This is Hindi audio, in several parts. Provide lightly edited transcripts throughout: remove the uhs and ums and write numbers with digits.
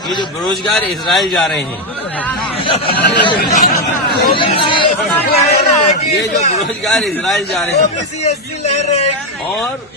ये जो बेरोजगार इजराइल जा रहे हैं, ये जो बेरोजगार इजराइल जा रहे हैं और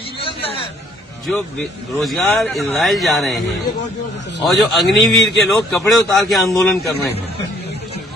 जो बेरोजगार इजराइल जा रहे हैं और जो अग्निवीर के लोग कपड़े उतार के आंदोलन कर रहे हैं,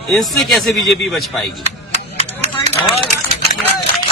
इनसे कैसे बीजेपी बच पाएगी। और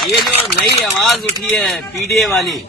ये जो नई आवाज उठी है पीडीए वाली,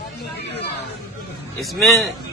इसमें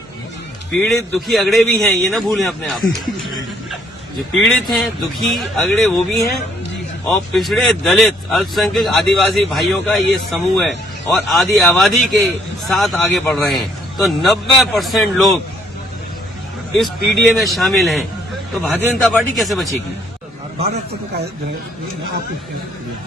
पीड़ित दुखी अगड़े भी हैं, ये ना भूलें अपने आप को। जो पीड़ित हैं, दुखी अगड़े वो भी हैं और पिछड़े दलित अल्पसंख्यक आदिवासी भाइयों का ये समूह है और आधी आबादी के साथ आगे बढ़ रहे हैं। तो 90% लोग इस पीडीए में शामिल हैं। तो भारतीय जनता पार्टी कैसे बचेगी।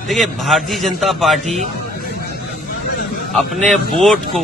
देखिए, भारतीय जनता पार्टी अपने वोट को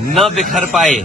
न बिखर पाए,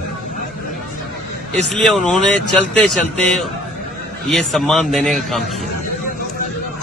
इसलिए उन्होंने चलते चलते ये सम्मान देने का काम किया।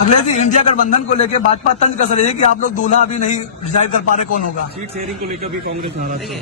अगले दिन इंडिया गठबंधन को लेकर भाजपा तंज कस रही है कि आप लोग दूल्हा अभी नहीं डिसाइड कर पा रहे कौन होगा। सीट शेयरिंग को लेकर भी कांग्रेस नाराज है।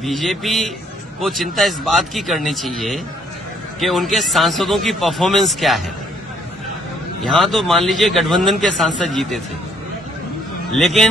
बीजेपी को चिंता इस बात की करनी चाहिए कि उनके सांसदों की परफॉर्मेंस क्या है। यहाँ तो मान लीजिए गठबंधन के सांसद जीते थे, लेकिन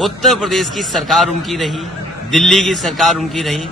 उत्तर प्रदेश की सरकार उनकी रही, दिल्ली की सरकार उनकी रही।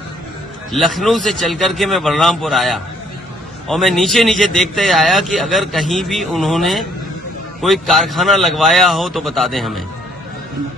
लखनऊ से चलकर के मैं बलरामपुर आया और मैं नीचे नीचे देखते आया कि अगर कहीं भी उन्होंने कोई कारखाना लगवाया हो तो बता दें हमें।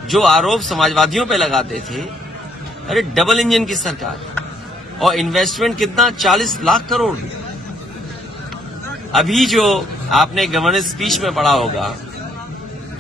जो आरोप समाजवादियों पे लगाते थे, अरे डबल इंजन की सरकार और इन्वेस्टमेंट कितना, 40 लाख करोड़। अभी जो आपने गवर्नेंस स्पीच में पढ़ा होगा,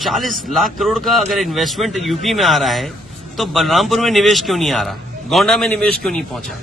40 लाख करोड़ का अगर इन्वेस्टमेंट यूपी में आ रहा है तो बलरामपुर में निवेश क्यों नहीं आ रहा, गोंडा में निवेश क्यों नहीं पहुंचा।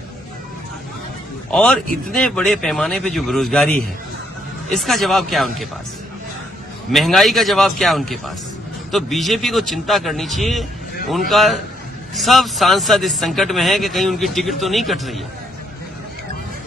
और इतने बड़े पैमाने पे जो बेरोजगारी है, इसका जवाब क्या है उनके पास, महंगाई का जवाब क्या है उनके पास। तो बीजेपी को चिंता करनी चाहिए। उनका सब सांसद इस संकट में है कि कहीं उनकी टिकट तो नहीं कट रही है।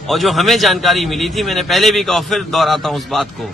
और जो हमें जानकारी मिली थी, मैंने पहले भी कहा, फिर दोहराता हूं उस बात को,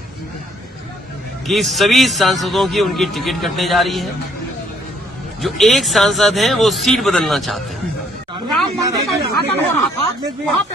कि सभी सांसदों की उनकी टिकट कटने जा रही है। जो एक सांसद हैं वो सीट बदलना चाहते हैं। राम मंदिर का उद्घाटन हो रहा था, वहाँ पे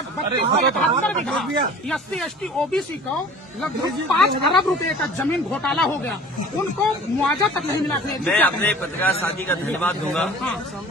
32 बीघा SC/ST OBC को लगभग 5 अरब रुपए का जमीन घोटाला हो गया, उनको मुआवजा तक नहीं मिला। मैं अपने पत्रकार साथी का धन्यवाद दूंगा।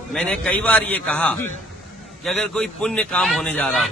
मैंने कई बार ये कहा कि अगर कोई पुण्य काम होने जा रहा हो,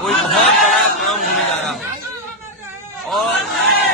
कोई बहुत बड़ा काम होने जा रहा हो और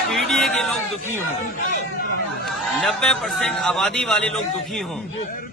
पीडीए के लोग दुखी हों, 90% आबादी वाले लोग दुखी हों,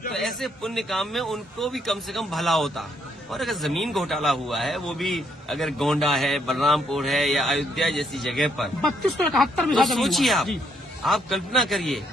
तो ऐसे पुण्य काम में उनको भी कम से कम भला होता। और अगर जमीन घोटाला हुआ है, वो भी अगर गोंडा है, बलरामपुर है या अयोध्या जैसी जगह पर 3271 तो सोचिए आप कल्पना करिए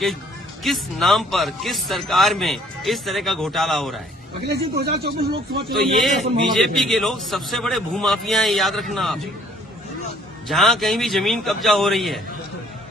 कि किस नाम पर, किस सरकार में इस तरह का घोटाला हो रहा है। अगले जी 2024 लोग तो ये बीजेपी के लोग सबसे बड़े भूमाफिया हैं, याद रखना आप। जहाँ कहीं भी जमीन कब्जा हो रही है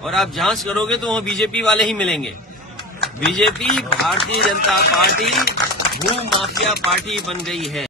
और आप जांच करोगे तो वहाँ बीजेपी वाले ही मिलेंगे। बीजेपी, भारतीय जनता पार्टी भू माफिया पार्टी बन गई है।